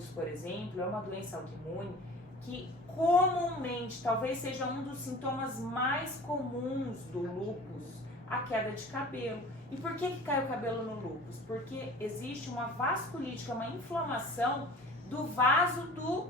lúpus, por exemplo, é uma doença autoimune que comumente, talvez seja um dos sintomas mais comuns do lúpus, a queda de cabelo. E por que cai o cabelo no lúpus? Porque existe uma vasculite, que é uma inflamação do vaso do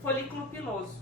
folículo piloso.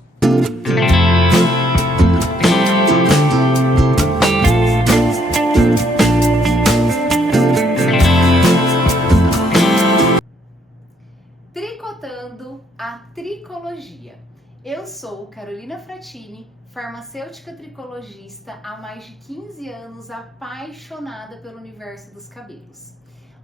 Tricotando a tricologia. Eu sou Carolina Fratini, farmacêutica tricologista há mais de 15 anos, apaixonada pelo universo dos cabelos.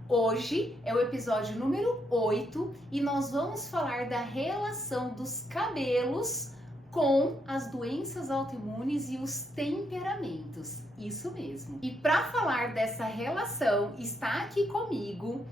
Hoje é o episódio número 8 e nós vamos falar da relação dos cabelos com as doenças autoimunes e os temperamentos. Isso mesmo. E para falar dessa relação, está aqui comigo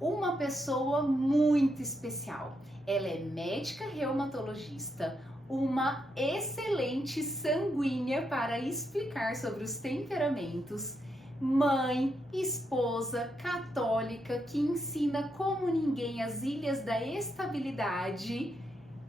uma pessoa muito especial. Ela é médica reumatologista, uma excelente sanguínea para explicar sobre os temperamentos, mãe, esposa, católica, que ensina como ninguém as ilhas da estabilidade,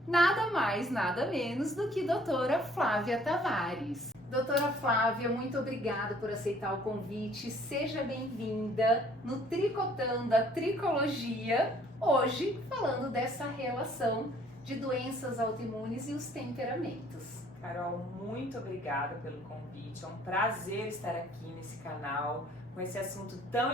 nada mais, nada menos do que doutora Flávia Tavares. Doutora Flávia, muito obrigada por aceitar o convite. Seja bem-vinda no Tricotando a Tricologia, hoje falando dessa relação de doenças autoimunes e os temperamentos. Carol, muito obrigada pelo convite. É um prazer estar aqui nesse canal com esse assunto tão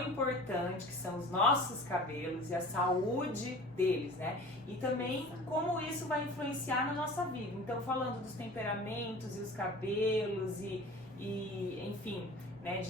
importante que são os nossos cabelos e a saúde deles, né? E também como isso vai influenciar na nossa vida. Então, falando dos temperamentos e os cabelos e enfim, né,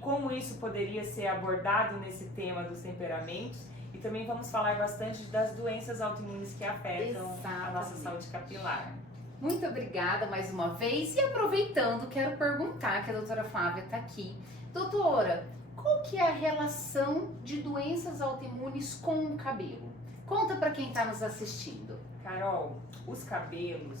como isso poderia ser abordado nesse tema dos temperamentos. E também vamos falar bastante das doenças autoimunes que afetam a nossa saúde capilar. Muito obrigada mais uma vez. E aproveitando, quero perguntar, que a doutora Flávia está aqui. Doutora, qual que é a relação de doenças autoimunes com o cabelo? Conta para quem está nos assistindo. Carol, os cabelos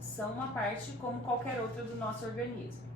são uma parte como qualquer outra do nosso organismo.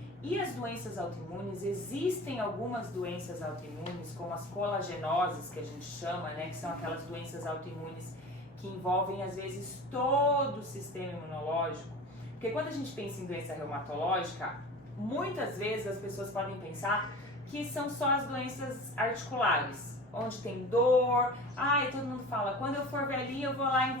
E as doenças autoimunes, existem algumas doenças autoimunes, como as colagenoses, que a gente chama, né, que são aquelas doenças autoimunes que envolvem, às vezes, todo o sistema imunológico. Porque quando a gente pensa em doença reumatológica, muitas vezes as pessoas podem pensar que são só as doenças articulares, onde tem dor. Ai, todo mundo fala, quando eu for velhinha eu vou lá em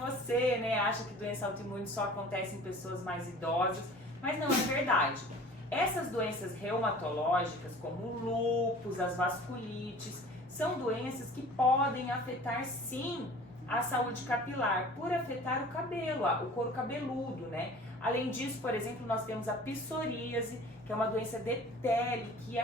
você, né? Acha que doença autoimune só acontece em pessoas mais idosas, mas não é verdade. Essas doenças reumatológicas, como o lúpus, as vasculites, são doenças que podem afetar sim a saúde capilar, por afetar o cabelo, o couro cabeludo, né? Além disso, por exemplo, nós temos a psoríase, que é uma doença de pele que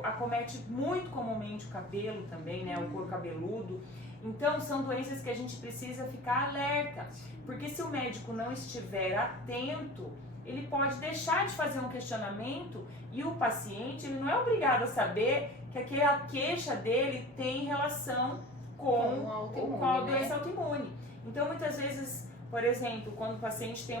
acomete muito comumente o cabelo também, né? O couro cabeludo. Então, são doenças que a gente precisa ficar alerta, porque se o médico não estiver atento, ele pode deixar de fazer um questionamento e o paciente ele não é obrigado a saber que aquela queixa dele tem relação com a doença autoimune. Então, muitas vezes, por exemplo, quando o paciente tem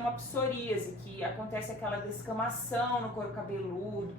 uma psoríase, que acontece aquela descamação no couro cabeludo,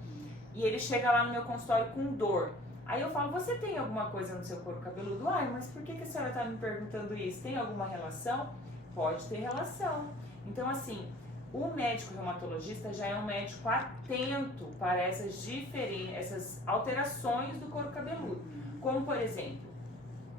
e ele chega lá no meu consultório com dor. Aí eu falo, você tem alguma coisa no seu couro cabeludo? Ai, mas por que a senhora está me perguntando isso? Tem alguma relação? Pode ter relação. Então, assim, o médico reumatologista já é um médico atento para essas alterações do couro cabeludo. Como, por exemplo,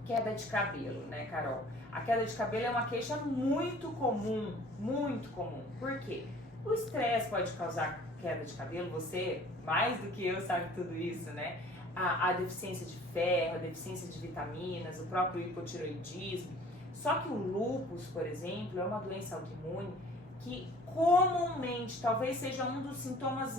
queda de cabelo, né, Carol? A queda de cabelo é uma queixa muito comum, muito comum. Por quê? O estresse pode causar queda de cabelo, você, mais do que eu, sabe tudo isso, né? A deficiência de ferro, a deficiência de vitaminas, o próprio hipotiroidismo. Só que o lúpus, por exemplo, é uma doença autoimune que comumente, talvez seja um dos sintomas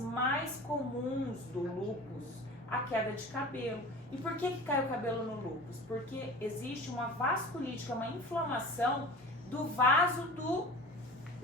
mais comuns do lúpus, a queda de cabelo. E por que cai o cabelo no lúpus? Porque existe uma vasculite, que é uma inflamação do vaso do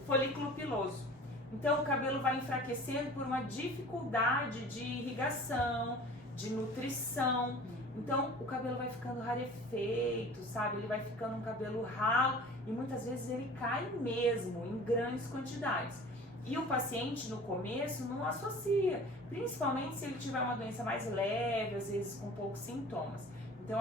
folículo piloso. Então o cabelo vai enfraquecendo por uma dificuldade de irrigação, de nutrição. Então o cabelo vai ficando rarefeito, sabe? Ele vai ficando um cabelo ralo e muitas vezes ele cai mesmo, em grandes quantidades. E o paciente no começo não associa, principalmente se ele tiver uma doença mais leve, às vezes com poucos sintomas. Então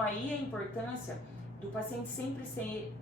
aí a importância do paciente sempre ser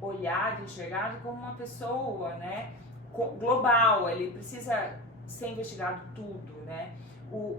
olhado, enxergado como uma pessoa, né, global. Ele precisa ser investigado tudo, né?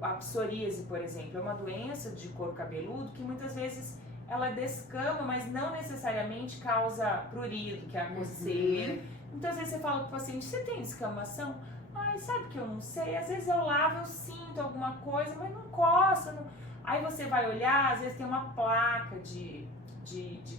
A psoríase, por exemplo, é uma doença de couro cabeludo que muitas vezes ela descama, mas não necessariamente causa prurido, que é a coceira. Então, às vezes você fala pro paciente, você tem descamação? Ai, sabe que eu não sei, às vezes eu lavo, eu sinto alguma coisa, mas não coça. Não... Aí você vai olhar, às vezes tem uma placa de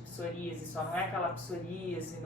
psoríase, só não é aquela psoríase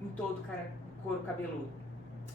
em todo couro cabeludo.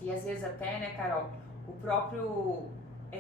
E às vezes até, né, Carol, o próprio...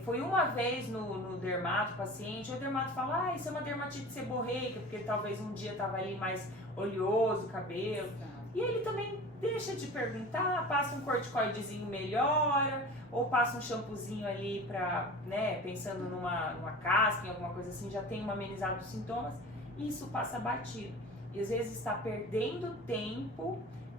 foi uma vez no dermato, paciente, o dermato fala, isso é uma dermatite seborreica, porque talvez um dia tava ali mais oleoso o cabelo. E ele também deixa de perguntar, passa um corticoidezinho, melhora, ou passa um shampoozinho ali pra, né, pensando numa casca, em alguma coisa assim, já tem amenizado os sintomas, e isso passa batido. E às vezes está perdendo tempo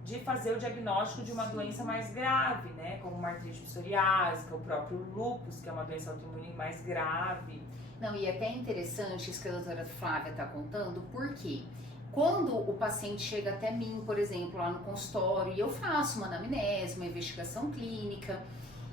de fazer o diagnóstico de uma doença mais grave, né, como uma artrite psoriásica, o próprio lúpus, que é uma doença autoimune mais grave. Não, e é até interessante isso que a doutora Flávia está contando, porque quando o paciente chega até mim, por exemplo, lá no consultório, e eu faço uma anamnese, uma investigação clínica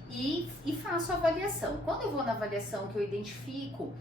e faço a avaliação. Quando eu vou na avaliação que eu identifico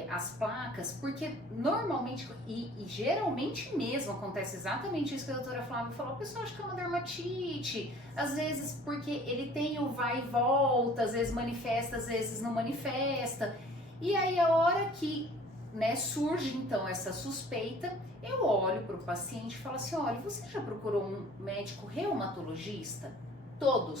as placas, porque normalmente e geralmente mesmo acontece exatamente isso que a doutora Flávia falou, a pessoa acha que é uma dermatite, às vezes porque ele tem o vai e volta, às vezes manifesta, às vezes não manifesta, e aí a hora que, né, surge então essa suspeita, eu olho para o paciente e falo assim, olha, você já procurou um médico reumatologista? Todos,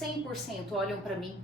100% olham para mim,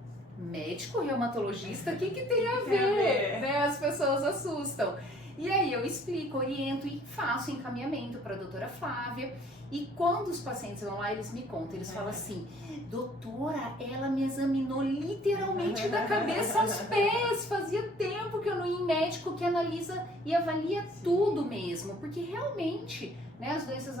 médico reumatologista, o que tem a ver? Né? As pessoas assustam. E aí eu explico, oriento e faço encaminhamento para a doutora Flávia. E quando os pacientes vão lá, eles me contam, eles falam assim, doutora, ela me examinou literalmente da cabeça aos pés, fazia tempo que eu não ia em médico que analisa e avalia tudo mesmo, porque realmente, né, as doenças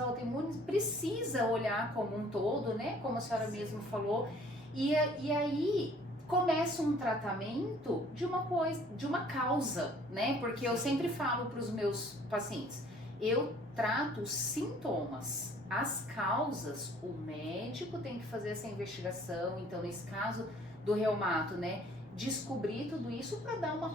autoimunes precisa olhar como um todo, né, como a senhora mesmo falou, e aí começa um tratamento de uma causa, né, porque eu sempre falo para os meus pacientes, eu trato os sintomas, as causas, o médico tem que fazer essa investigação, então nesse caso do reumato, né, descobrir tudo isso para dar uma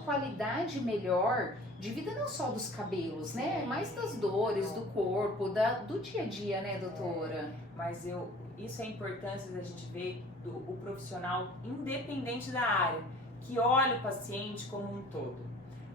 qualidade melhor de vida, não só dos cabelos, né, mas das dores, do corpo, do dia a dia, né, doutora? Mas isso é a importância da gente ver o profissional independente da área, que olha o paciente como um todo.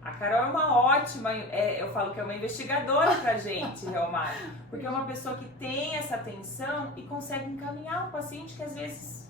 A Carol é uma ótima, eu falo que é uma investigadora pra gente, reumático, porque é uma pessoa que tem essa atenção e consegue encaminhar o paciente que às vezes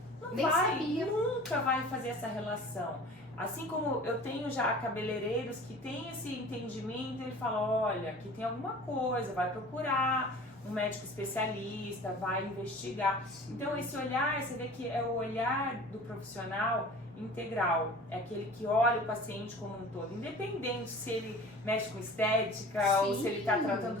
nunca vai fazer essa relação. Assim como eu tenho já cabeleireiros que têm esse entendimento, ele fala, olha, aqui tem alguma coisa, vai procurar um médico especialista, vai investigar. Então esse olhar, você vê que é o olhar do profissional integral, é aquele que olha o paciente como um todo, independente se ele mexe com estética ou se ele está tratando o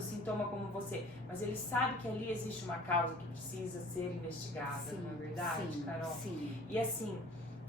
sintoma como você, mas ele sabe que ali existe uma causa que precisa ser investigada, não é verdade, Carol? Sim. E assim,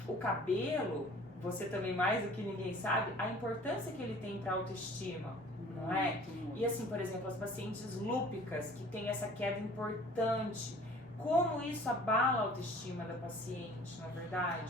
o cabelo, você também mais do que ninguém sabe, a importância que ele tem para a autoestima, não é? E assim, por exemplo, as pacientes lúpicas que têm essa queda importante, como isso abala a autoestima da paciente, não é verdade?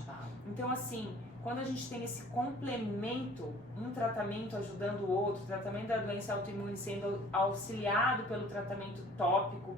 Então, assim, quando a gente tem esse complemento, um tratamento ajudando o outro, o tratamento da doença autoimune sendo auxiliado pelo tratamento tópico,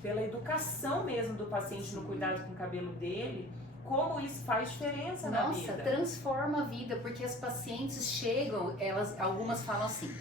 pela educação mesmo do paciente no cuidado com o cabelo dele, como isso faz diferença na vida. Nossa, transforma a vida, porque as pacientes chegam, algumas falam assim,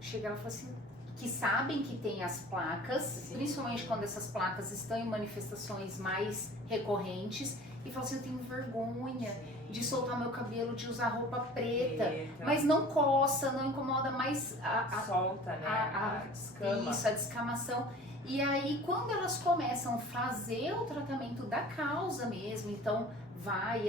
chega ela e fala assim, que sabem que tem as placas, principalmente quando essas placas estão em manifestações mais recorrentes, e fala assim, eu tenho vergonha de soltar meu cabelo, de usar roupa preta, mas não coça, não incomoda, mais solta, né? A descama. Isso, a descamação. E aí, quando elas começam a fazer o tratamento da causa mesmo, então vai,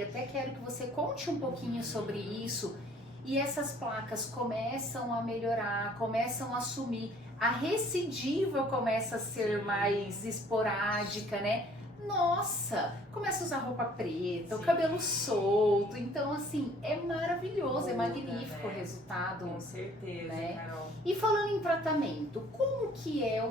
até quero que você conte um pouquinho sobre isso, e essas placas começam a melhorar, começam a sumir, a recidiva começa a ser mais esporádica, né? nossa, começa a usar roupa preta, o Sim. cabelo solto. Então, assim, é maravilhoso, é Muda, magnífico né? o resultado. Com certeza, Né? Carol. E falando em tratamento, como que é o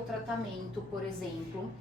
tratamento, por exemplo,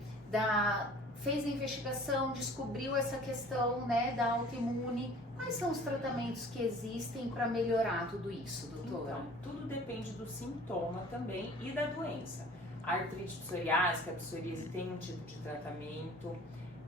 fez a investigação, descobriu essa questão, né, da autoimune? Quais são os tratamentos que existem para melhorar tudo isso, doutora? Então, tudo depende do sintoma também e da doença. A artrite psoriásica, a psoríase tem um tipo de tratamento.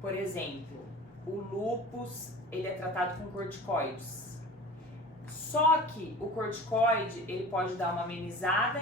Por exemplo, o lúpus, ele é tratado com corticoides. Só que o corticoide, ele pode dar uma amenizada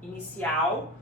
inicial,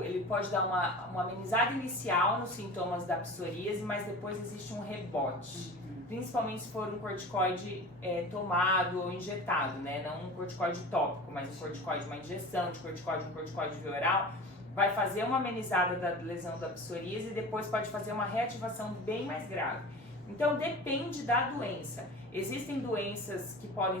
ele pode dar uma amenizada inicial nos sintomas da psoríase, mas depois existe um rebote. Principalmente se for um corticoide tomado ou injetado, né? Não um corticoide tópico, mas um corticoide, uma injeção de corticoide, um corticoide via oral, vai fazer uma amenizada da lesão da psoríase e depois pode fazer uma reativação bem mais grave. Então depende da doença. Existem doenças que podem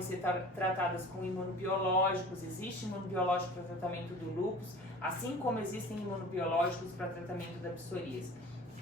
ser tratadas com imunobiológicos, existe imunobiológico para tratamento do lúpus, assim como existem imunobiológicos para tratamento da psoríase.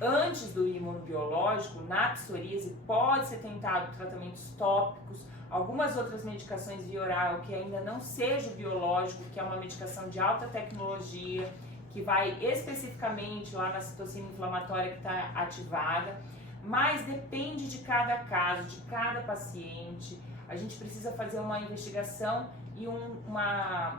Antes do imunobiológico, na psoríase, pode ser tentado tratamentos tópicos, algumas outras medicações via oral que ainda não seja o biológico, que é uma medicação de alta tecnologia, que vai especificamente lá na citocina inflamatória que está ativada, mas depende de cada caso, de cada paciente. A gente precisa fazer uma investigação e um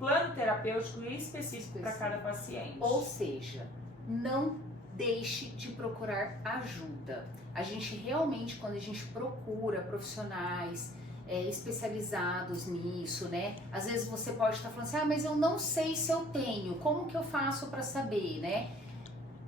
plano terapêutico específico para cada paciente. Ou seja, não deixe de procurar ajuda. A gente realmente, quando a gente procura profissionais especializados nisso, né? Às vezes você pode estar falando assim, mas eu não sei se eu tenho, como que eu faço para saber, né?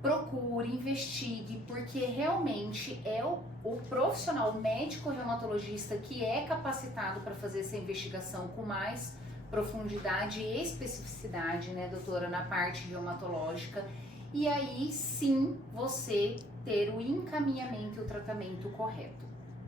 Procure, investigue, porque realmente é o profissional, o médico reumatologista que é capacitado para fazer essa investigação com mais profundidade e especificidade, né, doutora, na parte reumatológica. E aí sim você ter o encaminhamento e o tratamento correto,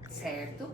certo?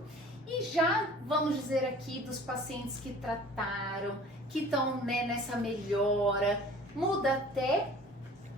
E já vamos dizer aqui dos pacientes que trataram, que estão, né, nessa melhora, muda até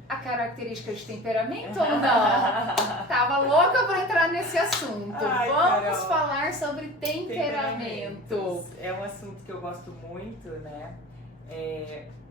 a característica de temperamento ou não? Tava louca para entrar nesse assunto. Ai, Vamos Carol. falar sobre temperamento. É um assunto que eu gosto muito, né?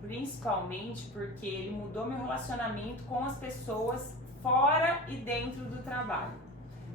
Principalmente porque ele mudou meu relacionamento com as pessoas fora e dentro do trabalho,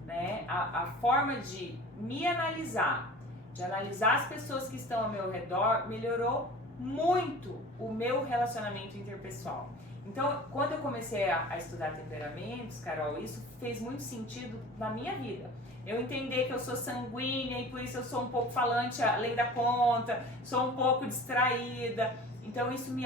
né? A forma de me analisar, de analisar as pessoas que estão ao meu redor, melhorou muito o meu relacionamento interpessoal. Então, quando eu comecei a estudar temperamentos, Carol, isso fez muito sentido na minha vida. Eu entender que eu sou sanguínea e por isso eu sou um pouco falante além da conta, sou um pouco distraída. Então isso me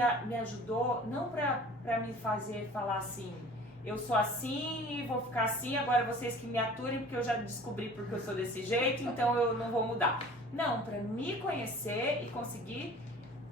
ajudou, não para me fazer falar assim, eu sou assim e vou ficar assim, agora vocês que me aturem porque eu já descobri porque eu sou desse jeito, então eu não vou mudar. Não, para me conhecer e conseguir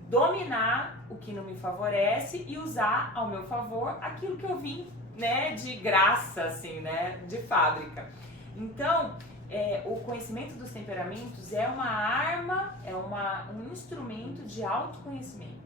dominar o que não me favorece e usar ao meu favor aquilo que eu vim, né, de graça, assim, né, de fábrica. Então, o conhecimento dos temperamentos é uma arma, um instrumento de autoconhecimento.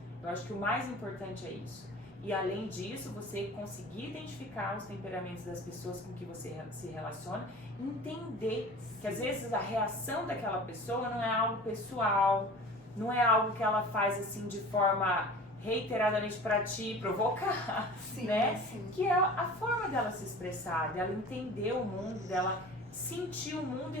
Eu acho que o mais importante é isso. E além disso, você conseguir identificar os temperamentos das pessoas com que você se relaciona, entender que às vezes a reação daquela pessoa não é algo pessoal, não é algo que ela faz assim de forma reiteradamente para te provocar, Sim, né? sim. Que é a forma dela se expressar, dela entender o mundo, dela sentir o mundo e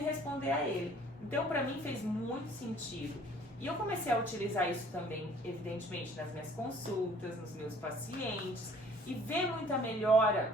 responder a ele. Então, para mim, fez muito sentido. E eu comecei a utilizar isso também, evidentemente, nas minhas consultas, nos meus pacientes, e ver muita melhora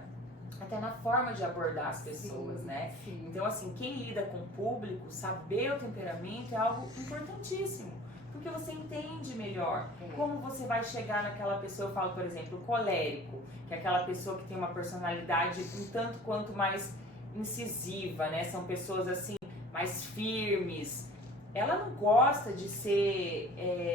até na forma de abordar as pessoas, Sim, né? sim. Então, assim, quem lida com o público, saber o temperamento é algo importantíssimo, porque você entende melhor como você vai chegar naquela pessoa. Eu falo, por exemplo, o colérico, que é aquela pessoa que tem uma personalidade um tanto quanto mais incisiva, né? São pessoas, assim, mais firmes. Ela não gosta de se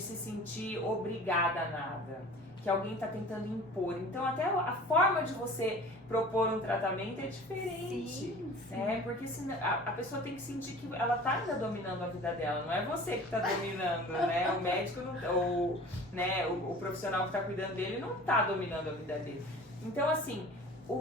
sentir obrigada a nada, que alguém está tentando impor. Então, até a forma de você propor um tratamento é diferente. Sim, sim. Né? Porque a pessoa tem que sentir que ela está ainda dominando a vida dela, não é você que está dominando, né? O médico, ou né, o profissional que está cuidando dele não está dominando a vida dele. Então, assim,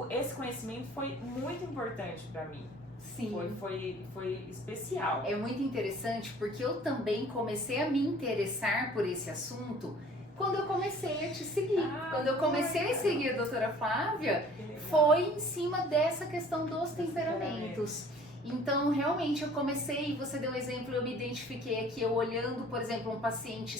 esse conhecimento foi muito importante para mim. Sim. Foi especial. É muito interessante porque eu também comecei a me interessar por esse assunto quando eu comecei a te seguir. Quando eu comecei a seguir a doutora Flávia, foi em cima dessa questão dos temperamentos. Então, realmente, eu comecei, você deu um exemplo, eu me identifiquei aqui, eu olhando, por exemplo, um paciente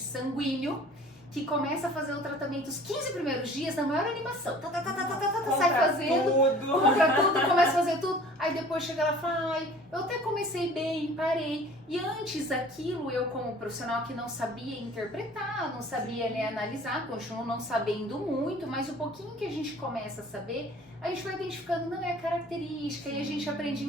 sanguíneo, que começa a fazer o tratamento os 15 primeiros dias na maior animação. Sai fazendo, compra tudo, começa a fazer tudo. Aí depois chega lá e fala, ai, eu até comecei bem, parei. E antes aquilo, eu como profissional que não sabia interpretar, não sabia analisar, continuo não sabendo muito, mas o pouquinho que a gente começa a saber, a gente vai identificando, não é característica, e a gente aprende a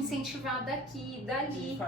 incentivar daqui, dali,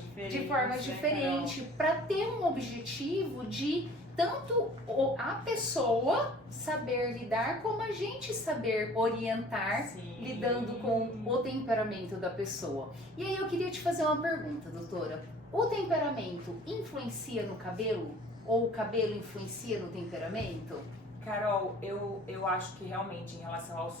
de formas diferentes, para ter um objetivo de tanto a pessoa saber lidar, como a gente saber orientar, lidando com o temperamento da pessoa. E aí eu queria te fazer uma pergunta, doutora. O temperamento influencia no cabelo? Ou o cabelo influencia no temperamento? Carol, eu acho que realmente em relação aos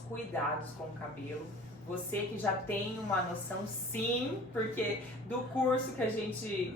cuidados com o cabelo, você que já tem uma noção, sim, porque do curso que a gente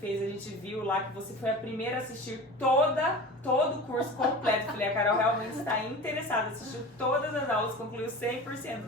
fez, a gente viu lá que você foi a primeira a assistir todo o curso completo. Falei, a Carol realmente está interessada, assistiu todas as aulas, concluiu 100%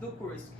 do curso.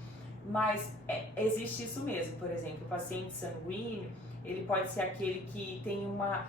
Mas existe isso mesmo, por exemplo, o paciente sanguíneo, ele pode ser aquele que tem uma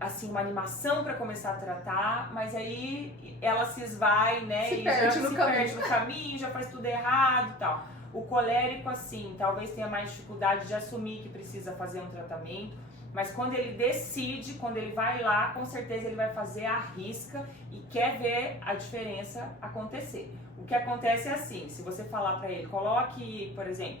animação para começar a tratar, mas aí ela se esvai, né? Se perde no caminho, já faz tudo errado e tal. O colérico, assim, talvez tenha mais dificuldade de assumir que precisa fazer um tratamento, mas quando ele decide, quando ele vai lá, com certeza ele vai fazer a risca e quer ver a diferença acontecer. O que acontece é assim, se você falar para ele, coloque, por exemplo,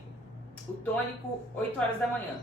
o tônico 8 horas da manhã.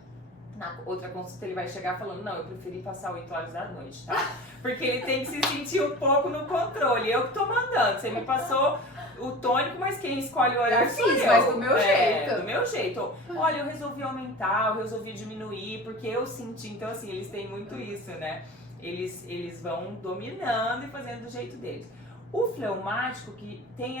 Na outra consulta ele vai chegar falando, não, eu preferi passar 8 horas da noite, tá? Porque ele tem que se sentir um pouco no controle. Eu que tô mandando, você me passou o tônico, mas quem escolhe o horário sou eu. Mas do meu jeito. Do meu jeito. Olha, eu resolvi aumentar, eu resolvi diminuir, porque eu senti. Então, assim, eles têm muito isso, né? Eles vão dominando e fazendo do jeito deles. O fleumático, que tem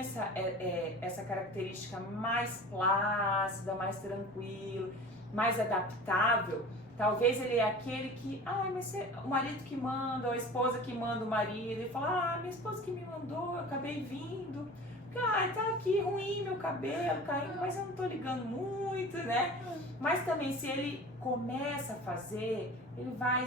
essa característica mais plácida, mais tranquilo, mais adaptável, talvez ele é aquele que, mas o marido que manda, ou a esposa que manda o marido, e fala, minha esposa que me mandou, eu acabei vindo, porque, tá aqui ruim meu cabelo, caindo, mas eu não tô ligando muito, né? Mas também, se ele começa a fazer, ele vai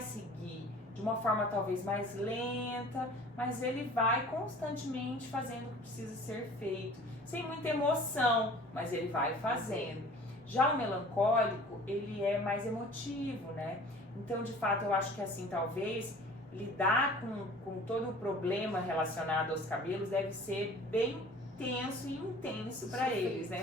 seguir de uma forma talvez mais lenta, mas ele vai constantemente fazendo o que precisa ser feito, sem muita emoção, mas ele vai fazendo. Já o melancólico, ele é mais emotivo, né? Então, de fato, eu acho que assim, talvez, lidar com todo o problema relacionado aos cabelos deve ser bem tenso e intenso para eles, né?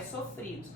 Sofridos.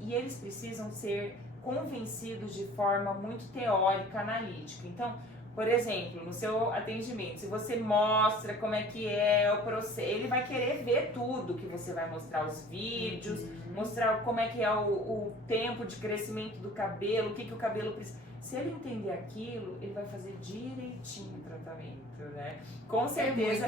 E eles precisam ser convencidos de forma muito teórica, analítica. Então, por exemplo, no seu atendimento, se você mostra como é que é o processo, ele vai querer ver tudo que você vai mostrar, os vídeos, mostrar como é que é o tempo de crescimento do cabelo, o que o cabelo precisa. Se ele entender aquilo, ele vai fazer direitinho o tratamento, né? Com certeza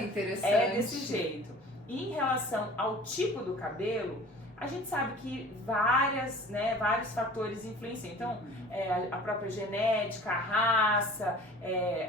é desse jeito. E em relação ao tipo do cabelo, a gente sabe que vários fatores influenciam. Então, a própria genética, a raça,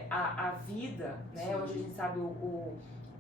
a vida, né? Hoje a gente sabe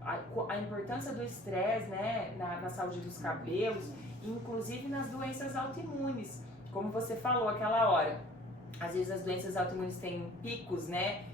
a importância do estresse, né? Na saúde dos cabelos, inclusive nas doenças autoimunes. Como você falou aquela hora, às vezes as doenças autoimunes têm picos, né?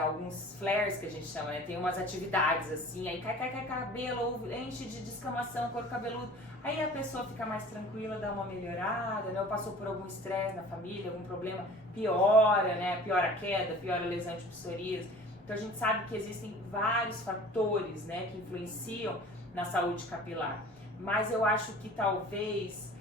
Alguns flares que a gente chama, né? Tem umas atividades assim, aí cai cabelo, enche de descamação, couro cabeludo. Aí a pessoa fica mais tranquila, dá uma melhorada, né? Ou passou por algum estresse na família, algum problema, piora, né? Piora a queda, piora a lesão de psoríase. Então a gente sabe que existem vários fatores, né? Que influenciam na saúde capilar. Mas eu acho que talvez,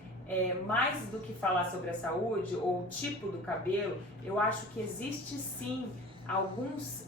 mais do que falar sobre a saúde ou o tipo do cabelo, eu acho que existe sim alguns,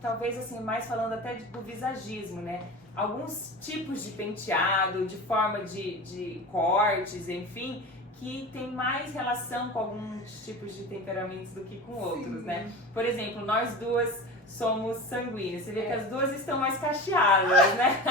talvez assim, mais falando até do visagismo, né? Alguns tipos de penteado, de forma de cortes, enfim, que tem mais relação com alguns tipos de temperamentos do que com outros, né? Por exemplo, nós duas somos sanguíneos. Você vê que as duas estão mais cacheadas, né?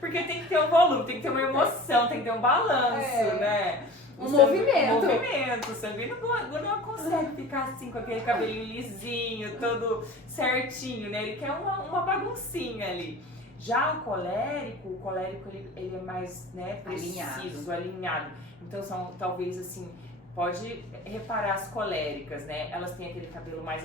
Porque tem que ter um volume, tem que ter uma emoção, tem que ter um balanço, né? Um movimento. Um movimento. O sanguíneo não consegue ficar assim com aquele cabelinho lisinho, todo certinho, né? Ele quer uma baguncinha ali. Já o colérico ele é mais, né, preciso, alinhado. Então são talvez assim, pode reparar as coléricas, né? Elas têm aquele cabelo mais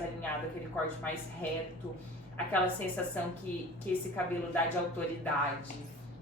alinhado, aquele corte mais reto, aquela sensação que esse cabelo dá de autoridade,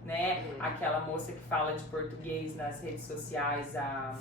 né? Aquela moça que fala de português nas redes sociais, a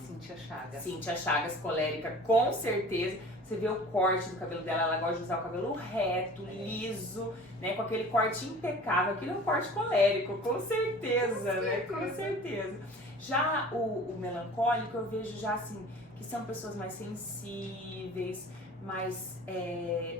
Cíntia Chagas, colérica, com certeza. Você vê o corte do cabelo dela, ela gosta de usar o cabelo reto, liso, né? Com aquele corte impecável. Aquilo é um corte colérico, com certeza, né? Com certeza. Já o melancólico, eu vejo já assim, que são pessoas mais sensíveis, mais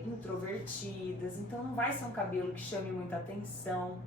introvertidas. Então não vai ser um cabelo que chame muita atenção,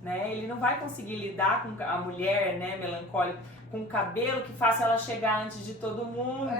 né? Ele não vai conseguir lidar com a mulher, né, melancólica, com um cabelo que faça ela chegar antes de todo mundo.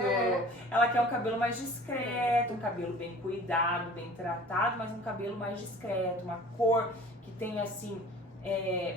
Ela quer um cabelo mais discreto, um cabelo bem cuidado, bem tratado, mas um cabelo mais discreto, uma cor que tenha assim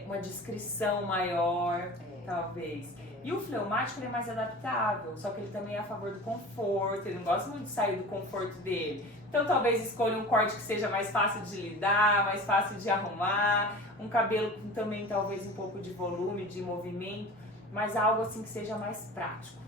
uma descrição maior, talvez. E o fleumático ele é mais adaptável, só que ele também é a favor do conforto, ele não gosta muito de sair do conforto dele. Então talvez escolha um corte que seja mais fácil de lidar, mais fácil de arrumar, um cabelo com também talvez um pouco de volume, de movimento, mas algo assim que seja mais prático.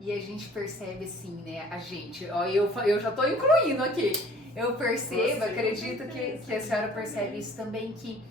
E a gente percebe assim, né, ó, eu já tô incluindo aqui, eu percebo, acredito que a senhora percebe isso também, que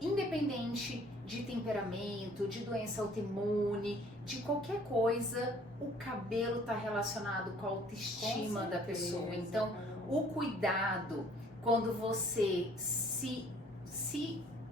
independente de temperamento, de doença autoimune, de qualquer coisa, o cabelo está relacionado com a autoestima da pessoa. Então, o cuidado, quando você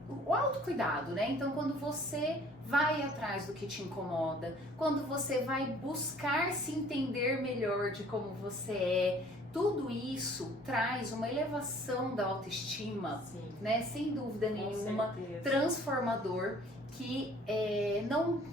o autocuidado, né? Então, quando você vai atrás do que te incomoda, quando você vai buscar se entender melhor de como você é, tudo isso traz uma elevação da autoestima, né? Sem dúvida nenhuma, transformador, que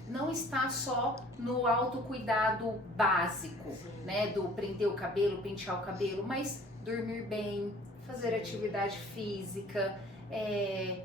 não está só no autocuidado básico, né? Do prender o cabelo, pentear o cabelo, mas dormir bem, fazer atividade física,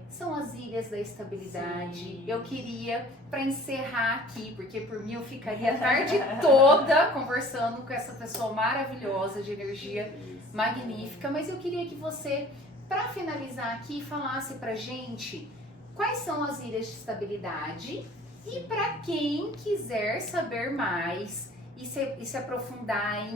são as ilhas da estabilidade. Sim. Eu queria, para encerrar aqui, porque por mim eu ficaria a tarde toda conversando com essa pessoa maravilhosa, de energia magnífica, mas eu queria que você, para finalizar aqui, falasse pra gente quais são as ilhas de estabilidade. E para quem quiser saber mais e se aprofundar e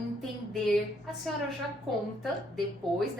entender, a senhora já conta, depois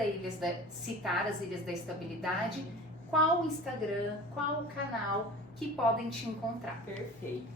citar as Ilhas da Estabilidade, qual o Instagram, qual o canal que podem te encontrar. Perfeito.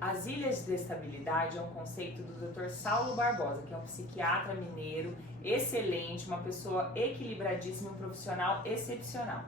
As Ilhas da Estabilidade é um conceito do Dr. Saulo Barbosa, que é um psiquiatra mineiro excelente, uma pessoa equilibradíssima, um profissional excepcional.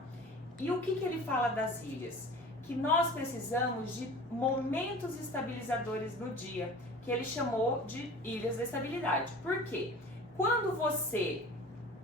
E o que ele fala das ilhas? Que nós precisamos de momentos estabilizadores no dia, que ele chamou de ilhas da estabilidade. Por quê? Quando você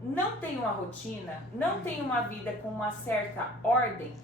não tem uma rotina, não tem uma vida com uma certa ordem,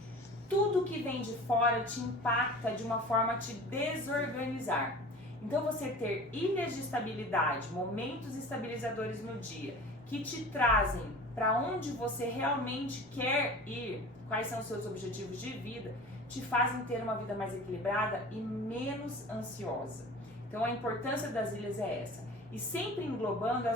tudo que vem de fora te impacta de uma forma a te desorganizar. Então você ter ilhas de estabilidade, momentos estabilizadores no dia, que te trazem para onde você realmente quer ir, quais são os seus objetivos de vida, te fazem ter uma vida mais equilibrada e menos ansiosa. Então a importância das ilhas é essa. E sempre englobando a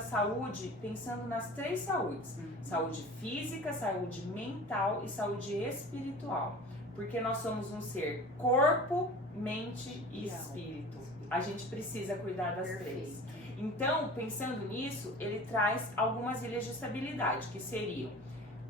saúde, pensando nas 3 saúdes. Saúde física, saúde mental e saúde espiritual. Porque nós somos um ser corpo, mente e espírito. A gente precisa cuidar das 3. Então, pensando nisso, ele traz algumas ilhas de estabilidade, que seriam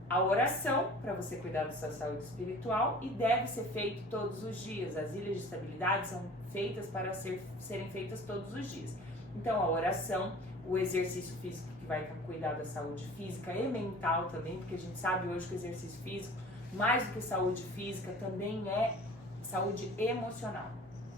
a oração, para você cuidar da sua saúde espiritual, e deve ser feito todos os dias. As ilhas de estabilidade são feitas para serem feitas todos os dias. Então, a oração, o exercício físico, que vai cuidar da saúde física e mental também, porque a gente sabe hoje que o exercício físico, mais do que saúde física, também é saúde emocional,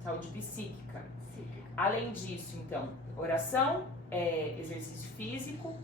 saúde psíquica. Além disso, então, oração, exercício físico,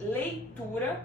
leitura,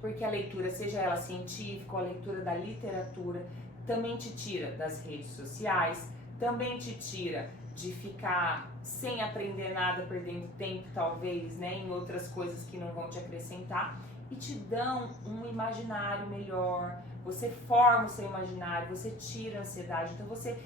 porque a leitura, seja ela científica ou a leitura da literatura, também te tira das redes sociais, também te tira de ficar sem aprender nada, perdendo tempo talvez, né, em outras coisas que não vão te acrescentar. e te dão um imaginário melhor. Você forma o seu imaginário, você tira a ansiedade. Então você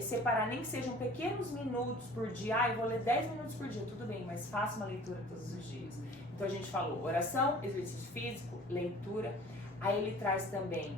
separar, nem que sejam pequenos minutos por dia. Eu vou ler 10 minutos por dia, tudo bem, mas faça uma leitura todos os dias. Então a gente falou oração, exercício físico, leitura. Aí ele traz também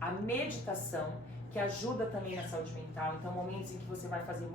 a meditação, que ajuda também na saúde mental. Então momentos em que você vai fazer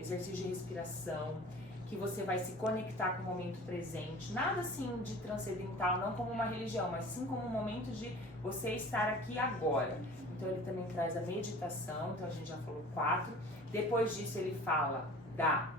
exercício de respiração, que você vai se conectar com o momento presente. Nada assim de transcendental, não como uma religião, mas sim como um momento de você estar aqui agora. Então ele também traz a meditação, então a gente já falou 4. Depois disso ele fala da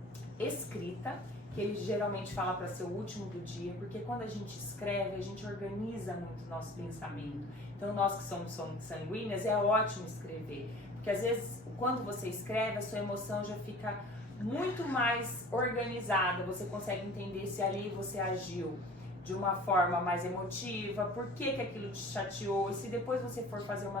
escrita, que ele geralmente fala para ser o último do dia, porque quando a gente escreve, a gente organiza muito o nosso pensamento. Então nós que somos sanguíneas, é ótimo escrever, porque às vezes quando você escreve, a sua emoção já fica muito mais organizada, você consegue entender se ali você agiu de uma forma mais emotiva, por que aquilo te chateou, e se depois você for fazer uma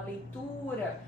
leitura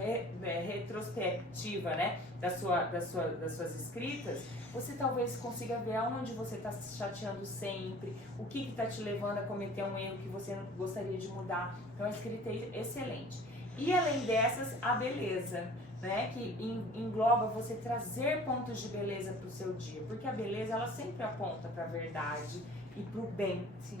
retrospectiva, né, das suas escritas, você talvez consiga ver aonde você está se chateando sempre, o que está te levando a cometer um erro que você não gostaria de mudar. Então a escrita é excelente. E além dessas, a beleza, né, que engloba você trazer pontos de beleza para o seu dia, porque a beleza ela sempre aponta para a verdade e para o bem. Sim.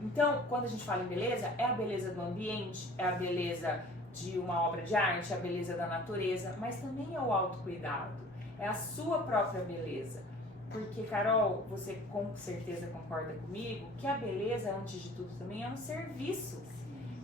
Então, quando a gente fala em beleza, é a beleza do ambiente, é a beleza de uma obra de arte, é a beleza da natureza, mas também é o autocuidado, é a sua própria beleza. Porque, Carol, você com certeza concorda comigo que a beleza, antes de tudo, também é um serviço.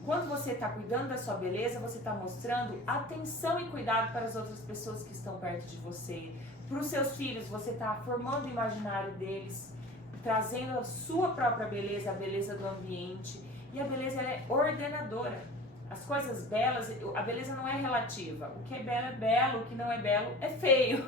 Quando você está cuidando da sua beleza, você está mostrando atenção e cuidado para as outras pessoas que estão perto de você. Para os seus filhos, você está formando o imaginário deles, trazendo a sua própria beleza, a beleza do ambiente. E a beleza ela é ordenadora. As coisas belas, a beleza não é relativa. O que é belo, o que não é belo é feio.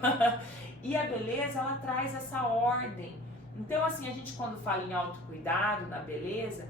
E a beleza, ela traz essa ordem. Então, assim, a gente quando fala em autocuidado, na beleza,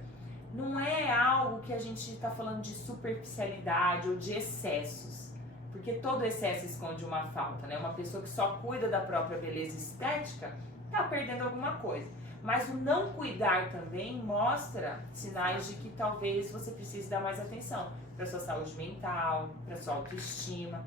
não é algo que a gente está falando de superficialidade ou de excessos. Porque todo excesso esconde uma falta, né? Uma pessoa que só cuida da própria beleza estética está perdendo alguma coisa. Mas o não cuidar também mostra sinais de que talvez você precise dar mais atenção para sua saúde mental, para sua autoestima.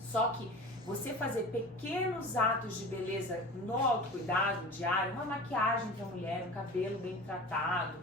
Só que você fazer pequenos atos de beleza no autocuidado diário, uma maquiagem para mulher, um cabelo bem tratado,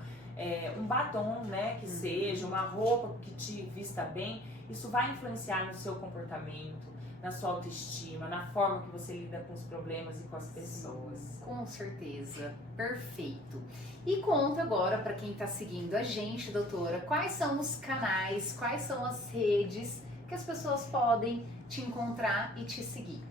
um batom, né, que seja, uma roupa que te vista bem, isso vai influenciar no seu comportamento, na sua autoestima, na forma que você lida com os problemas e com as pessoas. Com certeza, perfeito. E conta agora para quem está seguindo a gente, doutora, quais são os canais, quais são as redes que as pessoas podem te encontrar e te seguir.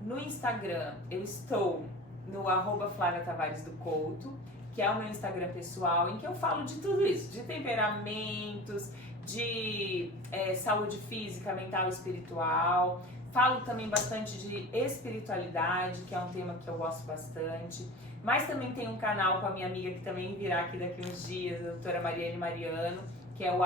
No Instagram, eu estou no @FlaviaTavaresDoCouto, que é o meu Instagram pessoal, em que eu falo de tudo isso, de temperamentos, de saúde física, mental e espiritual. Falo também bastante de espiritualidade, que é um tema que eu gosto bastante. Mas também tem um canal com a minha amiga que também virá aqui daqui uns dias, a doutora Mariane Mariano, que é o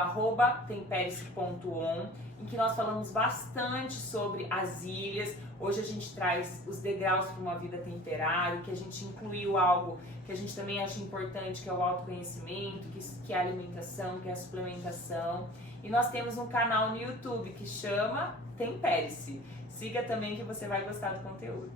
@temperice.on, em que nós falamos bastante sobre as ilhas. Hoje a gente traz os degraus para uma vida temperada, que a gente incluiu algo que a gente também acha importante, que é o autoconhecimento, que é a alimentação, que é a suplementação. E nós temos um canal no YouTube que chama Tempere-se. Siga também que você vai gostar do conteúdo.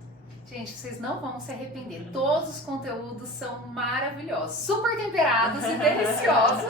Gente, vocês não vão se arrepender. Todos os conteúdos são maravilhosos, super temperados e deliciosos.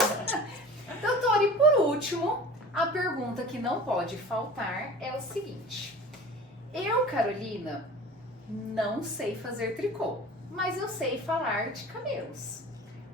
Doutora, e por último, a pergunta que não pode faltar é o seguinte. Eu, Carolina, não sei fazer tricô, mas eu sei falar de cabelos.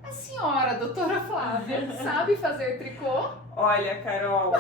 A senhora, doutora Flávia, sabe fazer tricô? Olha, Carol,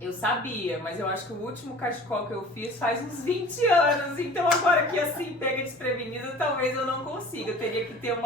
eu sabia, mas eu acho que o último cachecol que eu fiz faz uns 20 anos, então agora que assim pega desprevenida, talvez eu não consiga. Eu teria que ter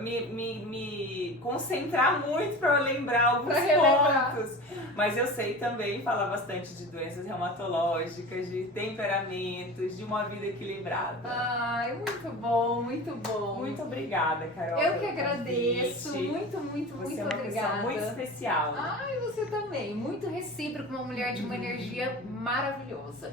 me concentrar muito para lembrar alguns pontos. Mas eu sei também falar bastante de doenças reumatológicas, de temperamentos, de uma vida equilibrada. Ai, muito bom, muito bom. Muito obrigada, Carol. Eu que agradeço. Muito, muito, você muito é uma obrigada. pessoa muito especial. Ai, você também. Muito recíproco, uma mulher de uma energia maravilhosa.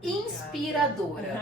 Inspiradora.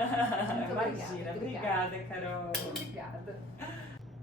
Muito Imagina, obrigada, Carol. Obrigada.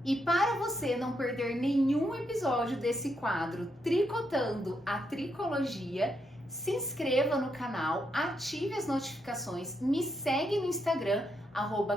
E para você não perder nenhum episódio desse quadro Tricotando a Tricologia, se inscreva no canal, ative as notificações, me segue no Instagram,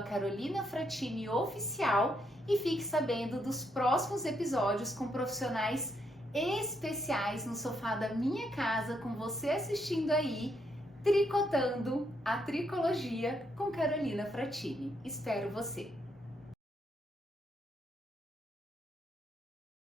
@carolinafratini_oficial, e fique sabendo dos próximos episódios com profissionais especiais no sofá da minha casa, com você assistindo aí, Tricotando a Tricologia com Carolina Fratini. Espero você!